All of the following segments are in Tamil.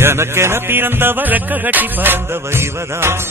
எனக்கென பிறந்தவ ரெக்க கட்டி பறந்தவ இவதான்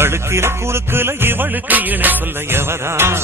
அழுக்கில குறுக்குல இவளுக்கு இணை சொல்ல எவதான்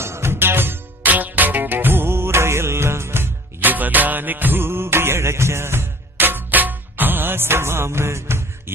ஊரையெல்லாம் இவதானே கூவி அழைச்சா ஆசை மாம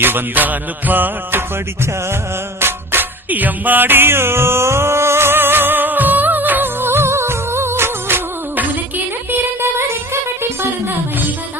இவன் தான் பாட்டு படிச்சா எம்மாடியோ உனக்கென பிறந்தவர் ரெக்க கட்டி பறந்தவ இவதான்